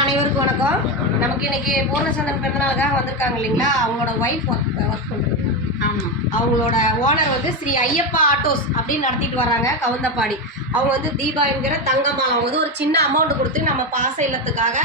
அனைவருக்கும் வணக்கம். நமக்கு இன்னைக்கு பூர்ணச்சந்திரன் பிறந்தநாளுக்காக வந்திருக்காங்க இல்லைங்களா, அவங்களோட ஒய்ஃப் ஒர்க் பண்ணுறாங்க. ஆமாம், அவங்களோட ஓனர் வந்து ஸ்ரீ ஐயப்பா ஆட்டோஸ் அப்படின்னு நடத்திட்டு வராங்க கவுந்தப்பாடி. அவங்க வந்து தீபா என்கிற தங்கம்மாள். அவங்க வந்து ஒரு சின்ன அமௌண்ட் கொடுத்து நம்ம பாச இல்லத்துக்காக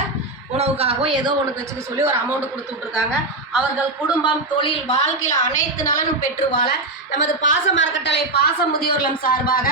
உணவுக்காகவோ ஏதோ ஒன்று வச்சுக்க சொல்லி ஒரு அமௌண்ட் கொடுத்து விட்ருக்காங்க. அவர்கள் குடும்பம், தொழில், வாழ்க்கையில் அனைத்து நலனும் பெற்று வாழ நமது பாச மரக்கட்டளை பாச முதியோர்லம் சார்பாக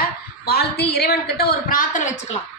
வாழ்த்தி இறைவன்கிட்ட ஒரு பிரார்த்தனை வச்சுக்கலாம்.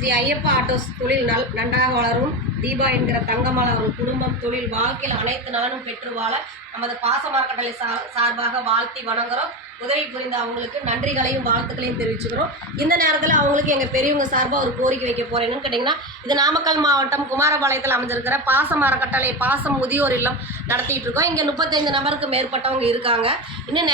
ஸ்ரீ ஐயப்பா ஆட்டோஸ் தொழில் நன்றாக வளரும். தீபா என்கிற தங்கம்மாள் அவர்கள் குடும்பம், தொழில், வாழ்க்கையில் அனைத்து நலனும் பெற்று வாழ நமது பாச மரக்கட்டளை சார்பாக வாழ்த்தி வணங்குறோம். உதவி புரிந்த அவங்களுக்கு நன்றிகளையும் வாழ்த்துக்களையும் தெரிவிச்சுக்கிறோம். இந்த நேரத்தில் அவங்களுக்கு எங்கள் பெரியவங்க சார்பாக ஒரு கோரிக்கை வைக்க போகிறேன்னு கேட்டிங்கன்னா, இது நாமக்கல் மாவட்டம் குமாரபாளையத்தில் அமைஞ்சிருக்கிற பாச மரக்கட்டளை பாசம் முதியோர் இல்லம் நடத்திட்டு இருக்கோம். இங்கே 35 நபருக்கு மேற்பட்டவங்க இருக்காங்க. இன்னும்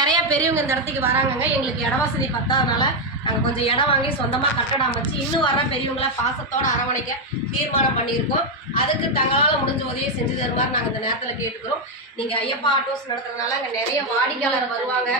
நிறைய பெரியவங்க இந்த இடத்துக்கு வராங்கங்க. எங்களுக்கு இட வசதி பத்தாதனால நாங்கள் கொஞ்சம் இடம் வாங்கி சொந்தமாக கட்டடம் அமைச்சு இன்னும் வர பெரியவங்களை பாசத்தோடு அரவணைக்க தீர்மானம் பண்ணியிருக்கோம். அதுக்கு தங்களால் முடிஞ்ச உதவியை செஞ்சு தருமாறு நாங்கள் இந்த நேரத்தில் கேட்டுக்கிறோம். நீங்கள் ஐயப்பா ஆட்டோஸ் நடத்துறதுனால அங்கே நிறைய வாடிக்கையாளர் வருவாங்க.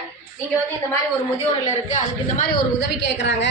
நீங்கள் வந்து இந்த மாதிரி ஒரு முதியோர் இல்லம் இருக்குது, அதுக்கு இந்த மாதிரி ஒரு உதவி கேட்குறாங்க,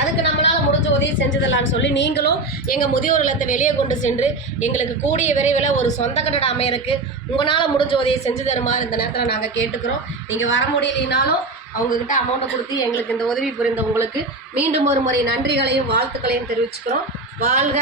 அதுக்கு நம்மளால் முடிஞ்ச உதவி செஞ்சுதலான்னு சொல்லி நீங்களும் எங்கள் முதியோர் இல்லத்தை வெளியே கொண்டு சென்று எங்களுக்கு கூடிய விரைவில் ஒரு சொந்த கட்டடம் அமையறதுக்கு உங்களால் முடிஞ்ச உதவியை செஞ்சு தருமாறு இந்த நேரத்தில் நாங்கள் கேட்டுக்கிறோம். நீங்கள் வர முடியலைனாலும் அவங்கக்கிட்ட அமௌண்ட்டை கொடுத்து எங்களுக்கு இந்த உதவி புரிந்த உங்களுக்கு மீண்டும் ஒரு முறை நன்றிகளையும் வாழ்த்துக்களையும் தெரிவிச்சுக்கிறோம். வாழ்க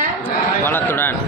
வளத்துடன்.